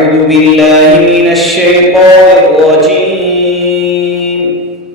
أعوذ بالله من الشيطان الرجيم.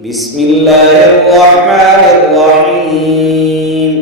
بسم الله الرحمن الرحيم.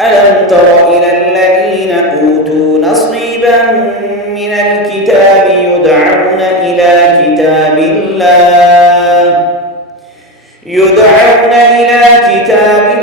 ألم تر إلى الذين أوتوا نصيبا من الكتاب يدعون إلى كتاب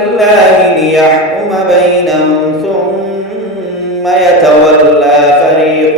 الله ليحكم بينهم ثم يتولى فريق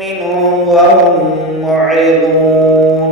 منهم وهم معرضون.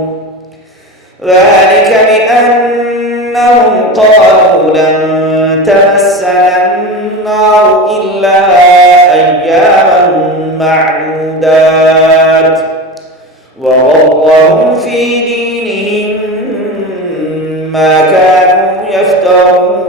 ذلك بأنهم قالوا لن تمسنا النار إلا أياما معدودات وغرهم في دينهم ما كانوا يفترون.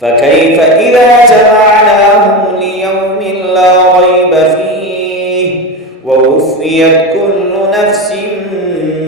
فكيف إذا جمعناهم ليوم لا ريب فيه ووفيت كل نفس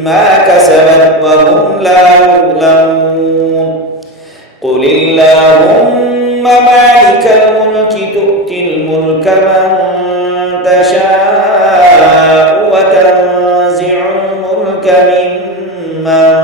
ما كسبت وهم لا يظلمون. قل اللهم مالك الملك تؤتي الملك من تشاء وتنزع الملك ممن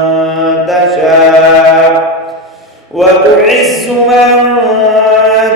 تشاء وتعز من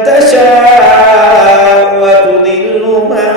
تشاء وتذل من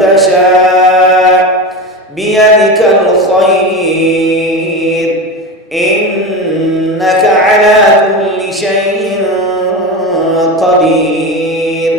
تشاء بيدك الخير إنك على كل شيء قدير.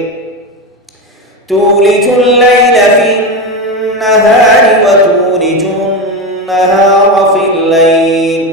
تولج الليل في النهار وتولج النهار في الليل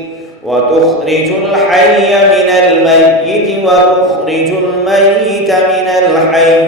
وتخرج الحي من الميت وتخرج الميت من الحي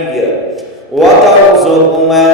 وترزق من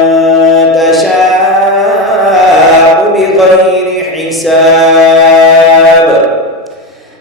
تشاء بغير حساب.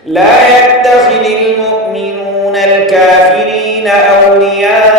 لا يتخذ المؤمنون الكافرين أولياء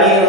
من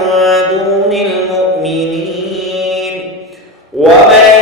دون المؤمنين ومن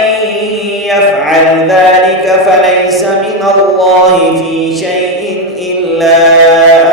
يفعل ذلك فليس من الله في شيء إلا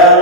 أن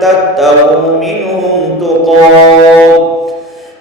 تتقوا منهم تقاه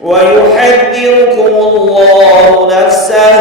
ويحذركم الله نفسه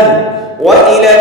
وإلى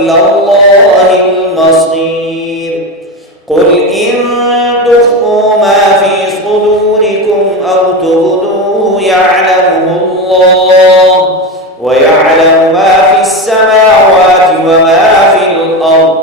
الله المصير. قل إن تخفوا ما في صدوركم أو تبدوه يعلمه الله ويعلم ما في السماوات وما في الأرض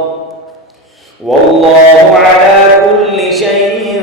والله على كل شيء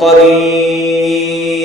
قدير.